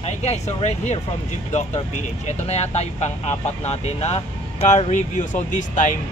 Hi guys, so right here from Jeep Dr. PH. Ito na yata yung pang-apat natin na car review. So this time,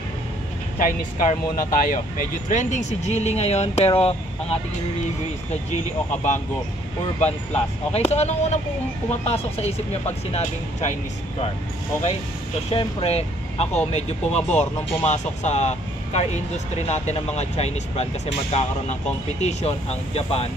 Chinese car muna tayo. Medyo trending si Geely ngayon, pero ang ating i-review is the Geely Okavango Urban Plus. Okay, so anong unang pumapasok sa isip nyo pag sinabing Chinese car? Okay, so syempre ako medyo pumabor nung pumasok sa car industry natin ng mga Chinese brand kasi magkakaroon ng competition ang Japan,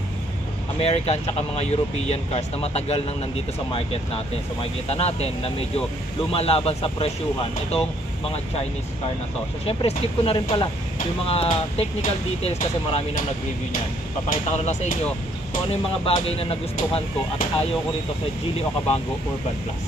American tsaka mga European cars na matagal nang nandito sa market natin. So makikita natin na medyo lumalaban sa presyuhan itong mga Chinese car na to. So syempre skip ko na rin pala yung mga technical details kasi marami nang nag-review niyan. Papakita ko na lang sa inyo kung ano yung mga bagay na nagustuhan ko at ayaw ko rito sa Geely Okavango Urban Plus.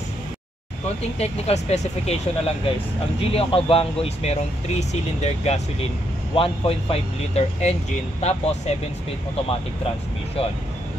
Konting technical specification na lang guys. Ang Geely Okavango is merong 3-cylinder gasoline 1.5 liter engine tapos 7-speed automatic transmission.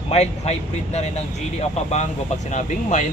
Mild hybrid na rin ang Geely Okavango. Pag sinabing mild,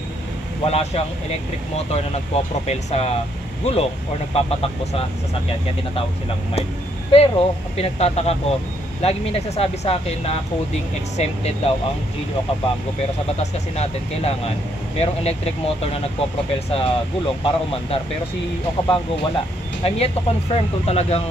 wala siyang electric motor na nagpo-propel sa gulong or nagpapatakbo sa sasakyan, kaya tinatawag silang mild. Pero ang pinagtataka ko, lagi may nagsasabi sa akin na coding exempted daw ang Geely Okavango, pero sa batas kasi natin kailangan merong electric motor na nagpo-propel sa gulong para umandar, pero si Okavango wala. I'm yet to confirm kung talagang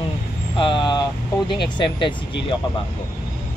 coding exempted si Geely Okavango.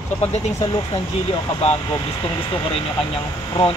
So pagdating sa looks ng Geely Okavango, gustong-gusto ko rin yung kanyang front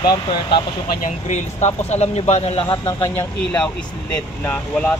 bumper, tapos yung kanyang grills, tapos alam nyo ba na lahat ng kanyang ilaw is LED na, wala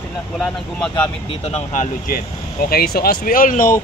nang gumagamit dito ng halogen. Okay, so as we all know,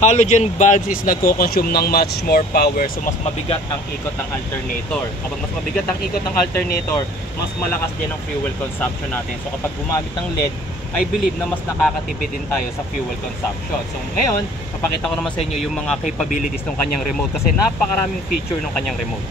halogen bulbs is nagko-consume ng much more power, so mas mabigat ang ikot ng alternator. Kapag mas mabigat ang ikot ng alternator, mas malakas din ang fuel consumption natin. So kapag gumamit ng LED, I believe na mas nakakatipid din tayo sa fuel consumption. So ngayon, papakita ko naman sa inyo yung mga capabilities ng kanyang remote kasi napakaraming feature ng kanyang remote.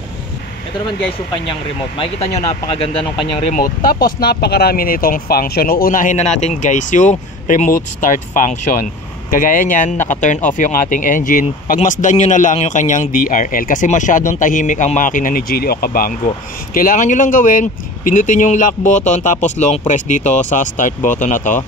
Ito naman guys yung kanyang remote. Makikita nyo napakaganda ng kanyang remote. Tapos napakarami nitong function. Uunahin na natin guys yung remote start function. Kagaya niyan, naka-turn off yung ating engine. Pagmasdan nyo na lang yung kanyang DRL kasi masyadong tahimik ang makina ni Geely Okavango. Kailangan nyo lang gawin, pindutin yung lock button tapos long press dito sa start button na to.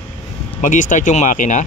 Mag-i-start yung makina.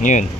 Yun.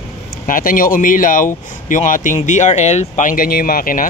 Nakita nyo umilaw yung ating DRL. Pakinggan nyo yung makina.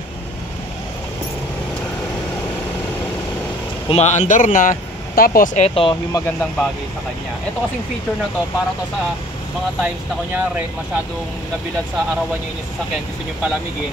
Umaandar na. Tapos ito yung magandang bagay sa kanya. Ito kasing feature na to para to sa mga times na kunyari masyadong nabilad sa arawan nyo yung sasakyan, gusto nyo palamigin.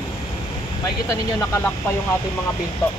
Makikita ninyo nakalock pa yung ating mga pinto.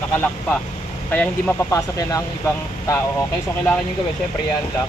Nakalock pa. Kaya hindi mapapasok yan ng ibang tao. Okay, so kailangan nyo gawin. Siyempre yan lock.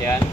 Yan.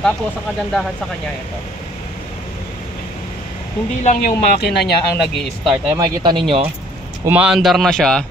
Tapos ang kagandahan sa kanya ito. Hindi lang yung makina niya ang nag-i-start. Ay makikita ninyo, umaandar na siya.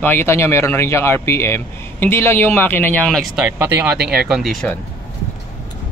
Makikita nyo meron na rin siyang RPM. Hindi lang yung makina niya ang nag-start, pati yung ating air condition.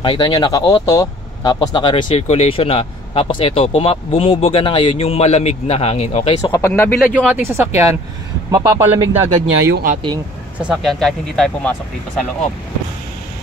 Makikita nyo naka-auto, tapos naka-recirculation na. Tapos ito, bumubuga na ngayon yung malamig na hangin. Okay, so kapag nabilad yung ating sasakyan, mapapalamig na agad niya yung ating sasakyan kahit hindi tayo pumasok dito sa loob.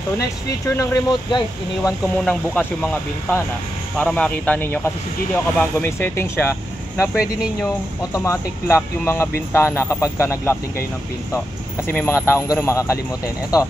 So next feature ng remote guys, iniwan ko munang bukas yung mga bintana para makita ninyo kasi si Geely Okavango may setting siya na pwede ninyong automatic lock yung mga bintana kapag ka nag-lock din kayo ng pinto. Kasi may mga taong gano'n makakalimutin. Ito,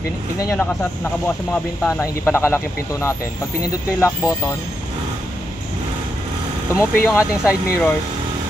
tingnan nyo nakabukas yung mga bintana, hindi pa nakalock yung pinto natin. Pag pinindot ko yung lock button, tumupi yung ating side mirrors,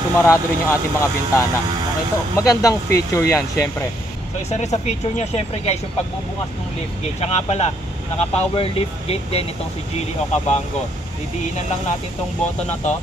sumarado rin yung ating mga bintana. Okay, so magandang feature yan, syempre. So isa rin sa feature niya, syempre guys, yung pagbubukas ng lift gate. Siya nga pala, naka-power lift gate din itong si Geely Okavango. Didiinan lang natin itong button na to.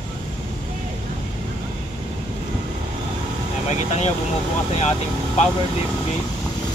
Makikita niyo bumubukas na yung ating power lift gate.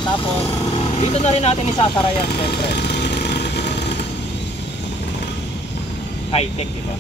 Tapos dito na rin natin isasara yan syempre. High tech, diba?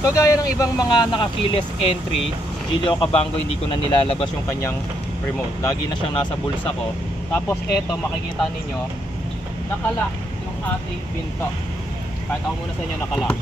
So gaya ng ibang mga naka-keyless entry, Geely Okavango hindi ko na nilalabas yung kanyang remote. Lagi na siyang nasa bulsa ko. Tapos eto makikita ninyo nakalock yung ating pinto. Kahit ako muna sa inyo nakalock.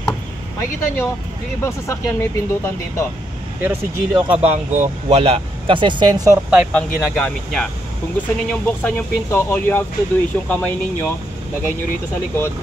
Makikita nyo yung ibang sasakyan may pindutan dito. Pero si Geely Okavango wala. Kasi sensor type ang ginagamit niya. Kung gusto ninyong buksan yung pinto, all you have to do is yung kamay ninyo, lagay nyo rito sa likod.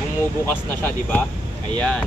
Bumubukas na siya, di ba? Ayan.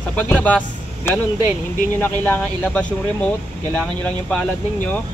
Sa paglabas, ganun din. Hindi nyo na kailangan ilabas yung remote. Kailangan nyo lang yung palad ninyo.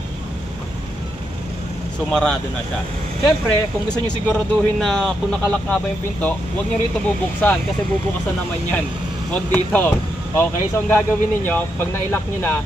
Sumarado na siya. Siyempre, kung gusto nyo siguraduhin na kung nakalock nga ba yung pinto, huwag nyo rito bubuksan kasi bubukasan naman yan. Huwag dito. Okay, so ang gagawin niyo pag na-lock niyo na,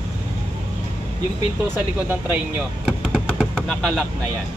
yung pinto sa likod ng tray nyo, nakalock na yan.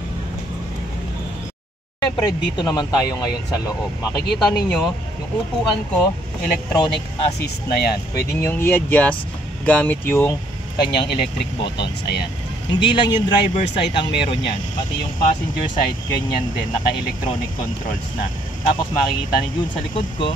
Siyempre, dito naman tayo ngayon sa loob. Makikita ninyo, yung upuan ko, electronic assist na yan. Pwede nyo i-adjust gamit yung kanyang electric buttons. Ayan. Hindi lang yung driver side ang meron yan. Pati yung passenger side, ganyan din. Naka-electronic controls na. Tapos makikita niyo yun sa likod ko,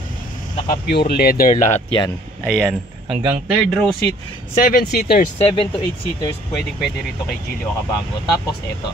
naka-pure leather lahat yan. Ayan. Hanggang third row seat, 7 seaters, 7 to 8 seaters, pwede rito kay Geely Okavango. Tapos eto,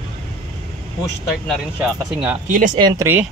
push start na rin siya kasi nga keyless entry.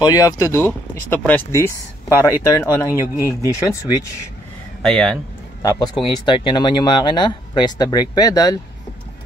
All you have to do is to press this para i-turn on ang inyong ignition switch. Ayan. Tapos kung i-start nyo naman yung makina, press the brake pedal,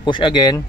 push again,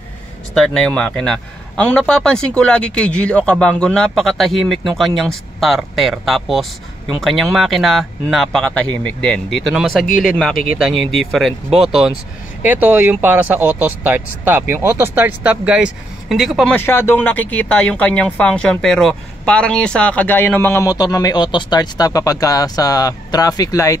start na yung makina. Ang napapansin ko lagi kay Geely Okavango, napakatahimik ng kanyang starter. Tapos yung kanyang makina, napakatahimik din. Dito naman sa gilid, makikita nyo yung different buttons. Ito yung para sa auto start stop. Yung auto start stop guys, hindi ko pa masyadong nakikita yung kanyang function, pero parang yung sa kagaya ng mga motor na may auto start stop, kapag sa traffic light,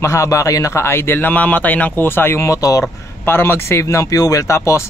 mahaba kayo naka-idle, namamatay ng kusa yung motor para mag-save ng fuel. Tapos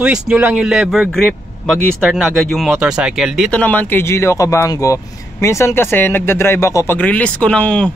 twist nyo lang yung lever grip, mag-i-start na agad yung motorcycle. Dito naman kay Geely Okavango, minsan kasi nagda-drive ako, pag release ko ng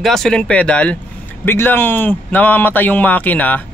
gasoline pedal, biglang namamatay yung makina.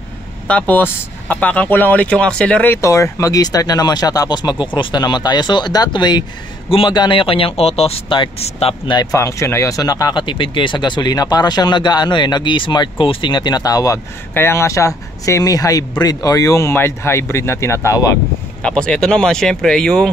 Tapos apakan ko lang ulit yung accelerator, mag-i-start na naman siya, tapos mag-cruise na naman tayo. So that way, gumagana yung kanyang auto start stop na function na yun. So nakakatipid kayo sa gasolina. Para siyang nag-smart coasting na tinatawag. Kaya nga siya semi-hybrid or yung mild hybrid na tinatawag. Tapos ito naman syempre yung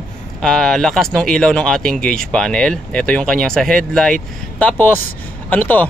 lakas ng ilaw ng ating gauge panel. Ito yung kanyang sa headlight. Tapos ano to,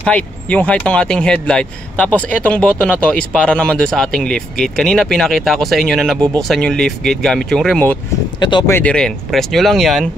height, yung height ng ating headlight. Tapos itong button na to is para naman doon sa ating lift gate. Kanina pinakita ko sa inyo na nabubuksan yung lift gate gamit yung remote. Ito pwede rin, press nyo lang yan,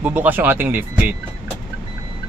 bubukas yung ating lift gate.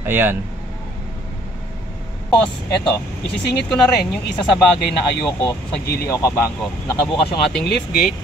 Ayan. Tapos ito, isisingit ko na rin yung isa sa bagay na ayoko sa Geely Okavango. Nakabukas yung ating lift gate.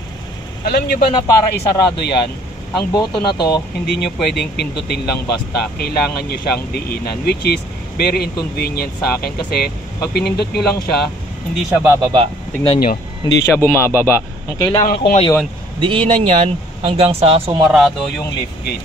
Alam nyo ba na para isarado yan, ang button na to hindi nyo pwedeng pindutin lang basta, kailangan nyo siyang diinan, which is very inconvenient sa akin kasi pag pinindot nyo lang siya, hindi siya bababa. Tingnan nyo, hindi siya bumababa. Ang kailangan ko ngayon, diinan yan hanggang sa sumarado yung lift gate.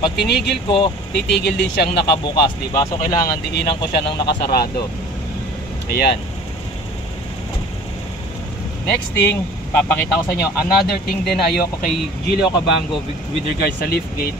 Pag tinigil ko, titigil din siyang nakabukas, diba? So kailangan diinan ko siya ng nakasarado. Ayan. Next thing, papakita ko sa inyo, another thing din na ayoko kay Geely Okavango with regards sa lift gate,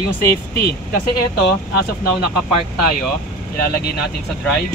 yung safety. Kasi ito, as of now, nakapark tayo. Ilalagay natin sa drive.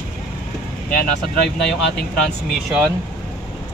Ayan, nasa drive na yung ating transmission.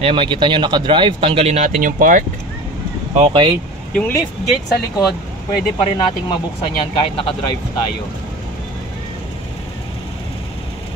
Ayan, makikita nyo naka-drive. Tanggalin natin yung park. Okay. Yung lift gate sa likod, pwede pa rin nating mabuksan yan kahit naka-drive tayo.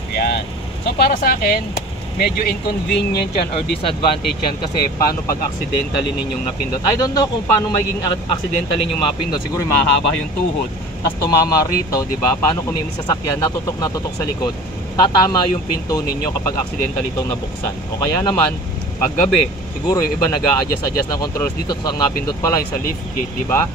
Ayan. So para sa akin, medyo inconvenient yan or disadvantage yan kasi paano pag accidentally ninyong napindot. I don't know kung paano maging accidentally yung mapindot. Siguro mahaba yung tuhod, tapos tumama rito, diba? Paano kung may sasakyan, natutok sa likod, tatama yung pinto ninyo kapag accidentally itong nabuksan. O kaya naman, pag gabi, siguro yung iba nag-a-adjust ng controls dito, tapos ang napindot pala yung sa lift gate, diba?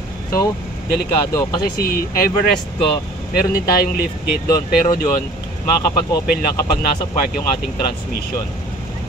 So, delikado. Kasi si Everest ko, meron din tayong lift gate doon, pero yun, makakapag-open lang kapag nasa park yung ating transmission.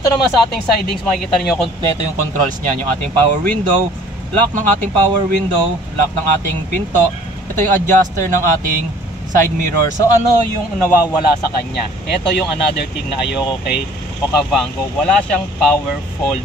Ito naman sa ating sidings, makikita niyo kompleto yung controls niyan. Yung ating power window, lock ng ating power window, lock ng ating pinto. Ito yung adjuster ng ating side mirror. So ano yung nawawala sa kanya? Ito yung another thing na ayoko kay Okavango. Wala siyang power fold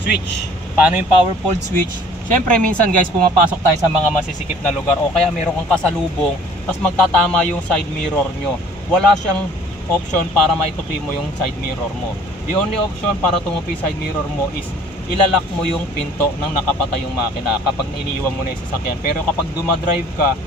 switch. Paano yung power fold switch? Siyempre minsan guys, pumapasok tayo sa mga masisikip na lugar o kaya meron kang kasalubong, tapos magtatama yung side mirror nyo. Wala siyang option para maitupi mo yung side mirror mo. The only option para tumupi side mirror mo is ilalak mo yung pinto ng nakapatay yung makina kapag iniiwan mo na yung sasakyan. Pero kapag dumadrive ka,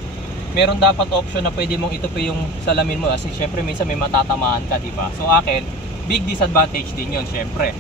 meron dapat option na pwede mong itupi yung salamin mo kasi syempre minsan may matatamaan ka, diba? So akin, big disadvantage din yun syempre.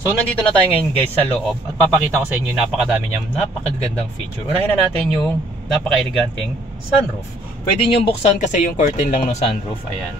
So nandito na tayo ngayon guys sa loob at papakita ko sa inyo yung napakadami niyang napakagandang feature. Unahin na natin yung napaka-eleganteng sunroof. Pwede nyo buksan kasi yung curtain lang ng sunroof. Ayan.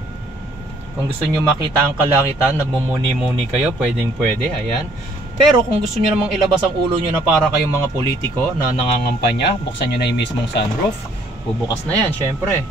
Kung gusto nyo makita ang kalakitan, nagmumuni-muni kayo, pwedeng-pwede. Ayan. Pero kung gusto nyo namang ilabas ang ulo nyo na para kayong mga politiko na nangangampanya, buksan nyo na yung mismong sunroof. bubukas na yan, syempre.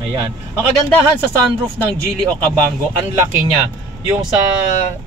Ayan. Ang kagandahan sa sunroof ng Geely Okavango, ang laki niya. Yung sa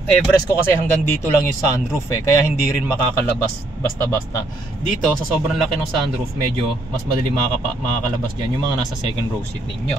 Everest ko kasi hanggang dito lang yung sunroof kaya hindi rin makakalabas basta-basta. Dito sa sobrang laki ng sunroof, medyo mas madali makakalabas dyan yung mga nasa second row seat ninyo.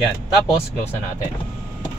Yan. Tapos close na natin.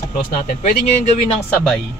Close natin. Pwede nyo yung gawin ng sabay.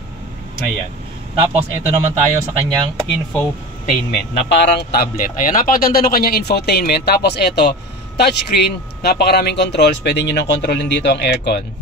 Ayan. Tapos ito naman tayo sa kanyang infotainment na parang tablet. Ayan, napakaganda ng kanyang infotainment. Tapos ito, touchscreen, napakaraming controls. Pwede nyo nang kontrolin dito ang aircon.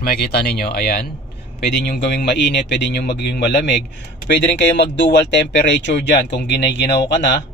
Makikita ninyo, ayan. Pwede nyo gawing mainit, pwede nyo maging malamig. Pwede rin kayo mag dual temperature dyan. Kung ginay-ginaw ka na,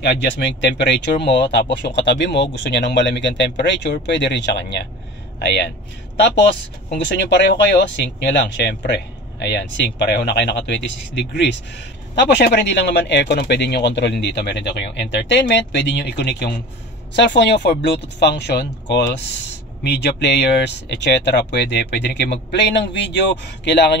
i-adjust mo yung temperature mo. Tapos yung katabi mo, gusto niya ng malamig ang temperature, pwede rin siya kanya. Ayan. Tapos, kung gusto nyo pareho kayo, sync nyo lang, syempre. Ayan, sync. Pareho na kayo naka 26 degrees. Tapos, syempre, hindi lang naman aircon ang pwede nyo kontrolin dito. Meron dito yung entertainment. Pwede nyo i-connect yung cellphone nyo for Bluetooth function, calls, media players, etc. Pwede rin kayo mag-play ng video. Kailangan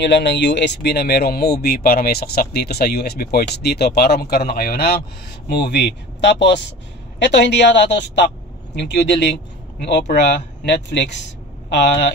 nyo lang ng USB na merong movie para may saksak dito sa USB ports dito para magkaroon na kayo ng movie. Tapos, ito hindi yata ito stock. Yung QD-Link, yung Opera, Netflix,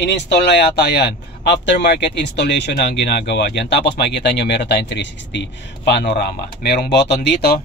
in-install na yata yan. Aftermarket installation na ang ginagawa dyan. Tapos makikita nyo meron tayong 360 panorama. Merong button dito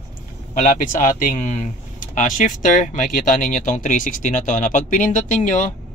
malapit sa ating shifter. Makikita ninyo tong 360 na to na pag pinindot ninyo,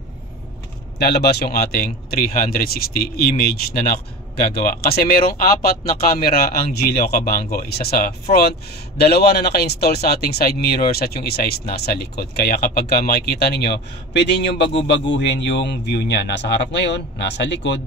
lalabas yung ating 360 image na nagagawa. Kasi merong 4 na camera ang Geely Okavango. Isa sa front, 2 na naka-install sa ating side mirrors at yung isa is nasa likod. Kaya kapag makikita ninyo, pwede nyo baguhin yung view nya. Nasa harap ngayon, nasa likod,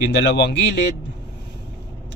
yung 2 gilid,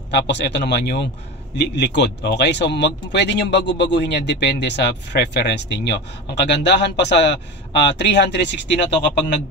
tapos ito naman yung likod. Okay, so pwede nyo baguhin yan, depende sa preference ninyo. Ang kagandahan pa sa 360 na to, kapag nag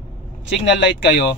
signal light kayo,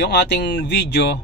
yung ating video,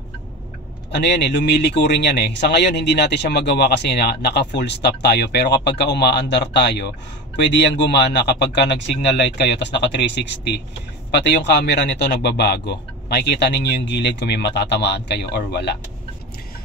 ano yan lumiliko rin yan Sa ngayon hindi natin siya magawa kasi naka full stop tayo, pero kapag ka umaandar tayo, pwede yan gumana kapag ka nag signal light kayo tapos naka 360. Pati yung camera nito nagbabago. Makikita ninyo yung gilid kung may matatamaan kayo or wala.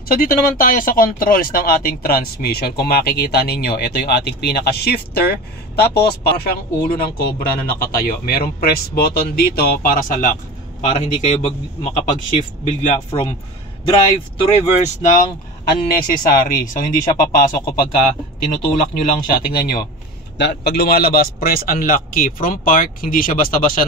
So dito naman tayo sa controls ng ating transmission. Kung makikita ninyo, ito yung ating pinaka shifter. Tapos para siyang ulo ng cobra na nakatayo. Merong press button dito para sa lock, para hindi kayo makapag-shift bigla from drive to reverse ng unnecessary. So hindi siya papasok kapag tinutulak nyo lang siya. Tingnan nyo, pag lumalabas, press unlock key. From park, hindi siya basta-basta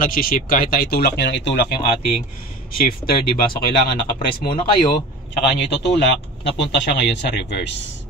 nag-shift kahit na itulak nyo ng itulak yung ating shifter, diba? So kailangan naka-press muna kayo, tsaka nyo itutulak, napunta siya ngayon sa reverse.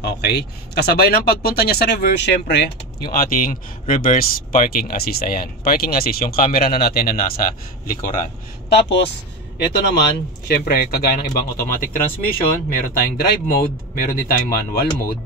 Okay, kasabay ng pagpunta niya sa reverse, syempre yung ating reverse parking assist. Ayan, parking assist, yung camera na natin na nasa likuran. Tapos ito naman, syempre kagaya ng ibang automatic transmission, meron tayong drive mode, meron din tayong manual mode.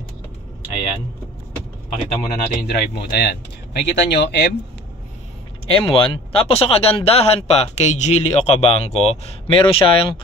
Ayan, pakita muna natin yung drive mode. Ayan, makikita nyo M1. Tapos sa kagandahan pa kay Geely Okavango, meron siyang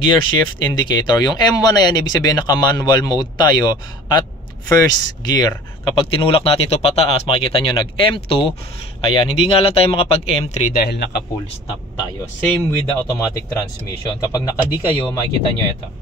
gear shift indicator. Yung M1 na yan, ibig sabihin naka-manual mode tayo at first gear. Kapag tinulak natin ito pataas, makikita nyo nag M2. Ayan, hindi nga lang tayo makapag M3 dahil naka full stop tayo. Same with the automatic transmission. Kapag naka-D kayo, makikita nyo ito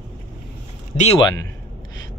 D1.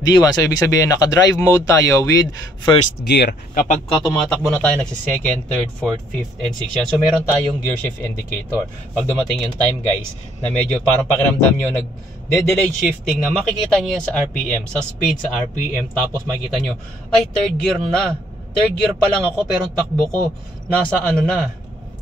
So ibig sabihin naka-drive mode tayo with first gear. Kapag tumatakbo na tayo, nagsi-second, third, fourth, fifth, and sixth yan. So meron tayong gear shift indicator. Pag dumating yung time guys, na medyo parang pakiramdam nyo nag-delayed shifting, na makikita nyo yan sa RPM, sa speed sa RPM. Tapos makikita nyo, ay third gear na. Third gear pa lang ako, pero takbo ko nasa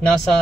nasa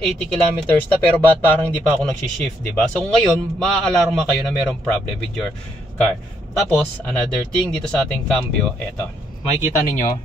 80 kilometers na, pero ba't parang hindi pa ako nag-shift, diba? So ngayon, maaalarma kayo na merong problem with your car. Tapos, another thing dito sa ating cambio, eto. Makikita ninyo,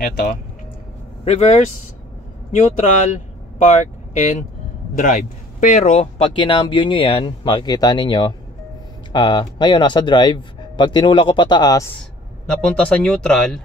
eto. Reverse, neutral, park, and drive. Pero, pag kinambyo nyo yan, makikita ninyo, ngayon nasa drive. Pag tinulak ko pataas, napunta sa neutral.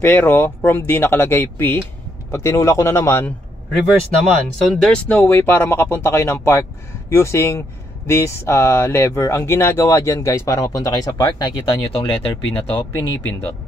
Pero, from D nakalagay P. Pag tinulak ko na naman, reverse naman. So, there's no way para makapunta kayo ng park using this lever. Ang ginagawa dyan guys, para mapunta kayo sa park, nakikita nyo itong letter P na to, pinipindot.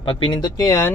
Pag pinindot nyo yan,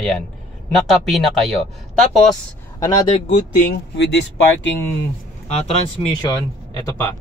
ayan, naka-P na kayo. Tapos, another good thing with this parking transmission, ito pa,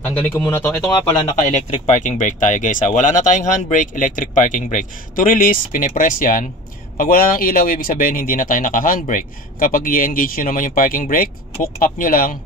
Tanggalin ko muna to. Ito nga pala, naka-electric parking brake tayo guys. Wala na tayong handbrake, electric parking brake. To release, pinipress yan. Pag wala ng ilaw, ibig sabihin hindi na tayo naka-handbrake. Kapag i-engage nyo naman yung parking brake, hook up nyo lang,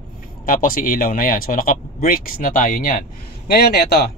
tapos i-ilaw na yan. So naka-brakes na tayo nyan. Ngayon, eto.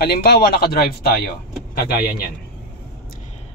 Halimbawa, naka-drive tayo. Kagaya nyan.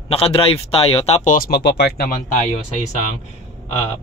Naka-drive tayo, tapos magpa-park naman tayo sa isang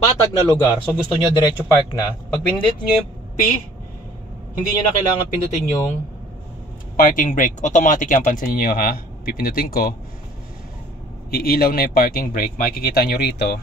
patag na lugar. So gusto nyo diretso park na. Pag pinindit nyo yung P, hindi nyo na kailangan pindutin yung parking brake. Automatic yan, pansin nyo ha. Pipindutin ko, iilaw na yung parking brake. Makikita nyo rito,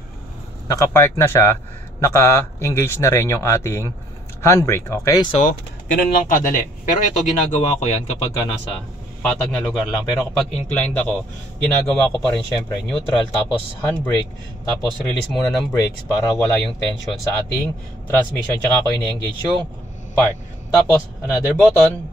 naka-park na siya, naka-engage na rin yung ating handbrake. Okay, so ganun lang kadali. Pero ito, ginagawa ko yan kapag nasa patag na lugar lang. Pero kapag inclined ako, ginagawa ko pa rin syempre neutral, tapos handbrake, tapos release muna ng brakes para wala yung tension sa ating transmission. Tsaka ako ini-engage yung park. Tapos another button,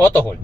auto hold.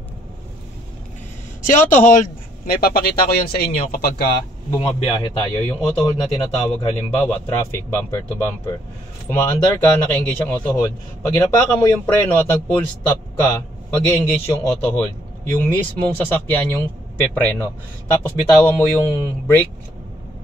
Si auto hold, may papakita ko yan sa inyo kapag bumabiyahe tayo. Yung auto hold na tinatawag, halimbawa traffic, bumper to bumper, umaandar ka, naka-engage ang auto hold. Pag ginapakan mo yung preno at nag-full stop ka, mag-engage yung auto hold. Yung mismong sasakyan yung pepreno. Tapos bitawan mo yung brake,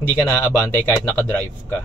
hindi ka naaabante kahit naka-drive ka.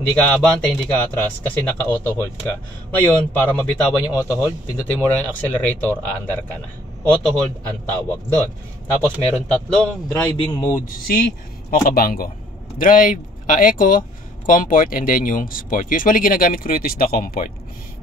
Hindi ka abante, hindi ka atras kasi naka-auto hold ka. Ngayon, para mabitawan yung auto hold, pindutin mo lang yung accelerator, aandar ka na. Auto hold ang tawag doon. Tapos meron tatlong driving mode si Okabango. Drive, Eco, Comfort, and then yung Sport. Usually ginagamit ko rito is the Comfort.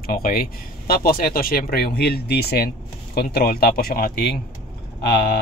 Okay? Tapos ito syempre yung hill descent control, tapos yung ating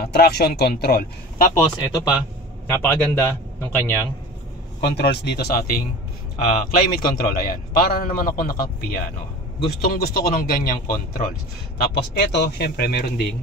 traction control. Tapos ito pa, napakaganda ng kanyang controls dito sa ating climate control. Ayan, para na naman ako naka-piano. Gustong gusto ko ng ganyang controls. Tapos ito, syempre meron ding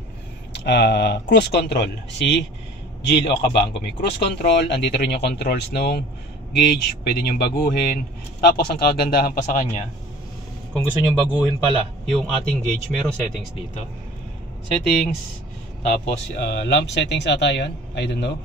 cruise control. Si Jill Okabango may cruise control. Andito rin yung controls nung gauge, pwede nyo baguhin. Tapos ang kagandahan pa sa kanya, kung gusto nyo baguhin pala yung ating gauge, meron settings dito. Settings, tapos lamp settings ata yun, I don't know.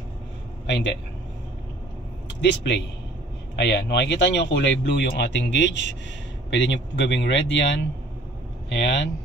Ay hindi, display. Ayan, makikita nyo kulay blue yung ating gauge. Pwede nyo gawing red yan. Ayan.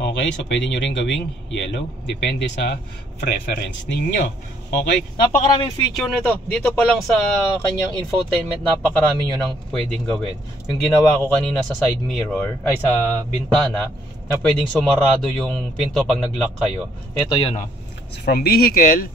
Okay, so pwede nyo rin gawing yellow. Depende sa preference ninyo. Okay, napakaraming feature nito. Dito pa lang sa kanyang infotainment, napakarami nyo nang pwedeng gawin. Yung ginawa ko kanina sa side mirror, ay sa bintana, na pwedeng sumarado yung pinto pag nag-lock kayo. Ito yun, oh. So, from vehicle,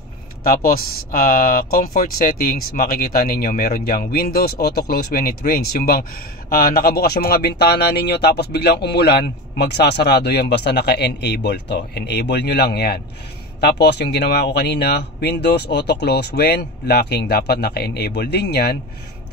tapos comfort settings, makikita ninyo meron diyang Windows auto close when it rains. Yung bang nakabukas yung mga bintana ninyo tapos biglang umulan, magsasarado yan basta naka-enable to. Enable nyo lang yan. Tapos yung ginawa ko kanina, Windows auto close when locking, dapat naka-enable din yan.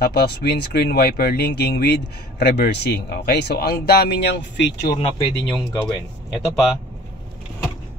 Tapos windscreen wiper linking with reversing. Okay, so ang dami niyang feature na pwede nyong gawin. Ito pa,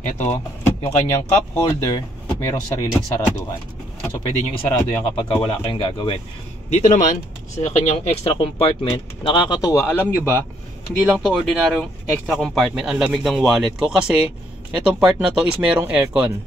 ito yung kanyang cup holder, mayroong sariling saraduhan. So pwede nyo isarado yan kapag wala kayong gagawin. Dito naman sa kanyang extra compartment, nakakatuwa, alam nyo ba, hindi lang to ordinaryong extra compartment, ang lamig ng wallet ko kasi itong part na to is mayroong aircon.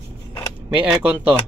May aircon to.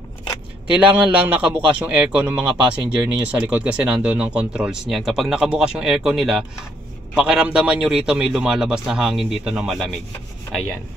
Kailangan lang nakabukas yung aircon ng mga passenger ninyo sa likod kasi nandoon ng controls niyan. Kapag nakabukas yung aircon nila, pakiramdaman nyo rito may lumalabas na hangin dito na malamig. Ayan.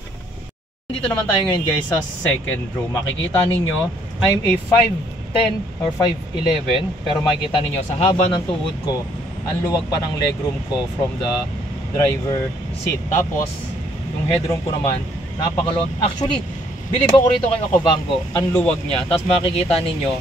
Dito naman tayo ngayon guys sa second row. Makikita ninyo, I'm a 5'10 or 5'11, pero makikita ninyo sa haba ng tuhod ko, ang luwag pa ng legroom ko from the driver seat. Tapos yung headroom ko naman, napakaluwag. Actually, bilib ako rito kay Okabango, ang luwag niya. Tapos makikita ninyo,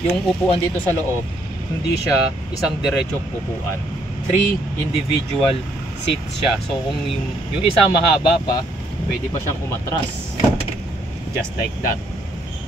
yung upuan dito sa loob, hindi siya isang diretsong upuan. 3 individual seats siya. So kung yung isa mahaba pa, pwede pa siyang umatras. Just like that.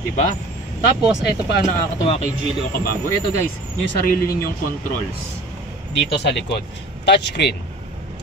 Diba? Tapos, ito pa ang nakakatuwa kay Jill Okabango. Ito guys, yung sarili ninyong controls dito sa likod. Touchscreen.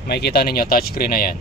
Makikita ninyo, touchscreen na yan.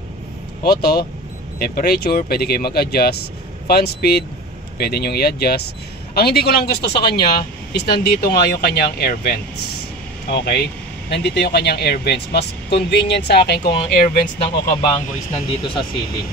Auto, temperature, pwede kayo mag-adjust. Fan speed, pwede nyo i-adjust. Ang hindi ko lang gusto sa kanya is nandito nga yung kanyang air vents. Okay? Nandito yung kanyang air vents. Mas convenient sa akin kung ang air vents ng Okabango is nandito sa ceiling.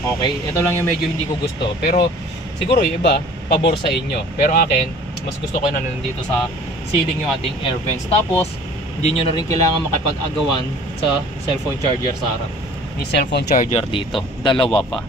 Okay? Ito lang yung medyo hindi ko gusto. Pero siguro yung iba, pabor sa inyo. Pero akin, mas gusto ko na nandito sa ceiling yung ating air vents. Tapos, hindi nyo na rin kailangan makipag-agawan sa cellphone charger sa harap. may cellphone charger dito. Dalawa pa.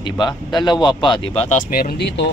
'Di ba? Dalawa pa, 'di ba? Tapos meron dito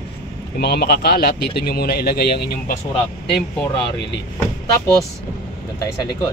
yung mga makakalat, dito nyo muna ilagay ang inyong basura temporarily. Tapos, doon tayo sa likod.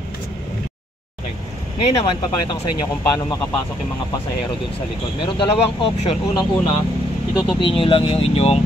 Okay. Ngayon naman, papakita ko sa inyo kung paano makapasok yung mga pasahero doon sa likod. Meron dalawang option. Unang-una, itutupi nyo lang yung inyong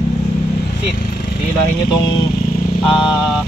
seat. Hilahin nyo tong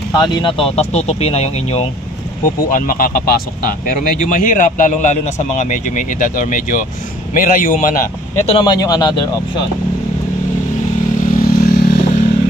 tali na to, tapos tutupi na yung inyong upuan, makakapasok na. Pero medyo mahirap, lalong-lalo na sa mga medyo may edad or medyo may rayuma na. Ito naman yung another option.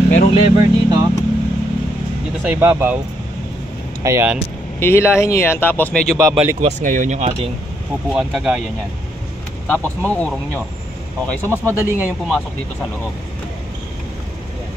Merong lever dito sa ibabaw. Ayan, hihilahin nyo yan, tapos medyo babalikwas ngayon yung ating upuan kagaya nyan. Tapos mauurong nyo. Okay, so mas madali ngayon pumasok dito sa loob. Ayan.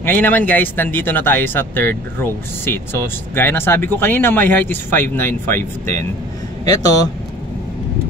Ngayon naman guys, nandito na tayo sa third row seat. So gaya na sabi ko kanina, my height is 5'9", 5'10". Ito,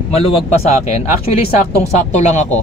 maluwag pa sa akin. Actually, saktong-sakto lang ako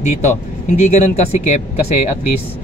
dito. Hindi ganun kasikip kasi at least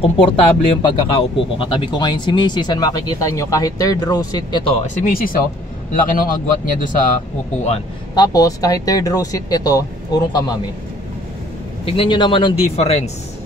komportable yung pagkakaupo ko. Katabi ko ngayon si Mrs. and makikita nyo kahit third row seat ito. Si Mrs. oh, laki ng agwat niya doon sa upuan. Tapos kahit third row seat ito, urong ka mami. Tignan nyo naman yung difference.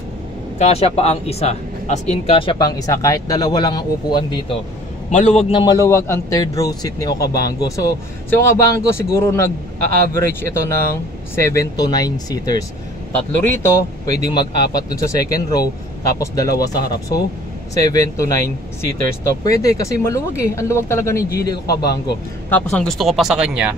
Kasya pa ang isa. As in kasya pa ang isa. Kahit dalawa lang ang upuan dito. Maluwag na maluwag ang third row seat ni Okavango. So si Okavango siguro nag-average ito ng 7 to 9 seaters. Tatlo rito, pwedeng mag-apat dun sa second row, tapos dalawa sa harap. So 7 to 9 seaters to. Pwede kasi maluwag eh. Ang luwag talaga ni Geely Okavango. Tapos ang gusto ko pa sa kanya,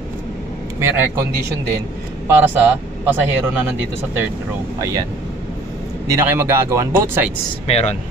may air condition din para sa pasahero na nandito sa third row. Ayan. Hindi na kayo mag-aagawan. Both sides meron.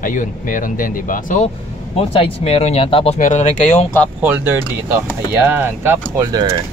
Ayun, meron din, 'di ba? So both sides meron yan. Tapos meron rin kayong cup holder dito. Ayan, cup holder.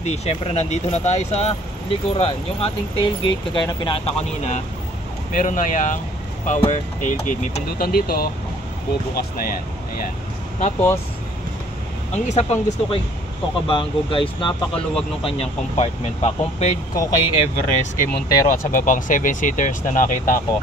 Siyempre nandito na tayo sa likuran. Yung ating tailgate, kagaya na pinakita kanina, meron na yung power tailgate. May pindutan dito, bubukas na yan. Ayan. Tapos, ang isa pang gusto kay Okavango guys, napakaluwag ng kanyang compartment pa. Compared ko kay Everest, kay Montero at sa babang 7-seaters na nakita ko,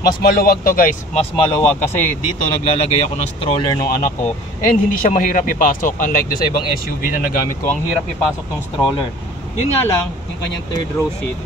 mas maluwag to guys, mas maluwag kasi dito naglalagay ako ng stroller ng anak ko and hindi siya mahirap ipasok, unlike do sa ibang SUV na nagamit ko, ang hirap ipasok ng stroller. Yun nga lang, yung kanyang third row seat,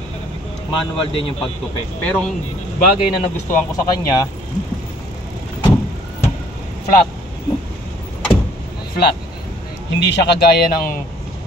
manual din yung pagtupi. Pero ang bagay na nagustuhan ko sa kanya, flat. Flat. Hindi siya kagaya ng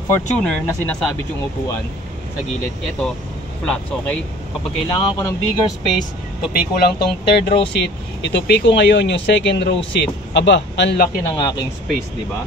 Fortuner na sinasabit yung upuan sa gilid. Ito, flat. So okay, kapag kailangan ko ng bigger space, tupi ko lang tong third row seat, itupi ko ngayon yung second row seat. Aba, ang laki ng aking space, di ba?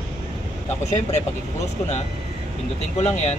Tapos syempre, pag i-close ko na, pindutin ko lang yan,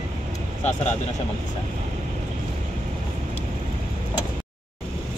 sasarado na siya mag-isa.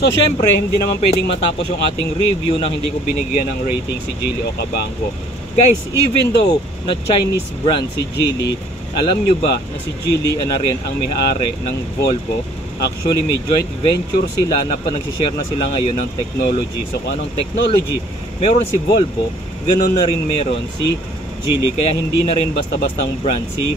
So syempre, hindi naman pwedeng matapos yung ating review nang hindi ko binigyan ng rating si Geely Okavango. Guys, even though na Chinese brand si Geely, alam nyo ba na si Geely na rin ang may-ari ng Volvo? Actually, may joint venture sila na nagsishare na sila ngayon ng technology. So kung anong technology meron si Volvo, ganun na rin meron si Geely. Kaya hindi na rin basta-bastang brand si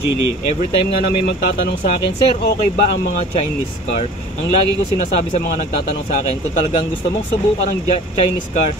Geely. Every time nga na may magtatanong sa akin, sir, okay ba ang mga Chinese car? Ang lagi ko sinasabi sa mga nagtatanong sa akin, kung talagang gusto mong subukan ng Chinese car,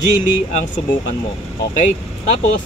Geely ang subukan mo. Okay? Tapos,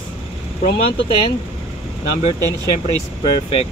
from 1 to 10, number 10 syempre is perfect.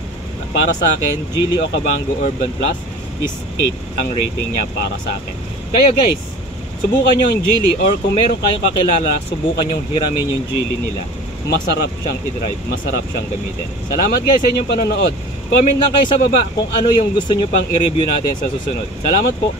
Para sa akin, Geely Okavango Urban Plus is 8 ang rating niya para sa akin. Kaya guys, subukan nyo yung Geely, or kung meron kayong kakilala, subukan nyo hiramin yung Geely nila. Masarap siyang i-drive, masarap siyang gamitin. Salamat guys sa inyong panonood. Comment lang kayo sa baba kung ano yung gusto nyo pang i-review natin sa susunod. Salamat po.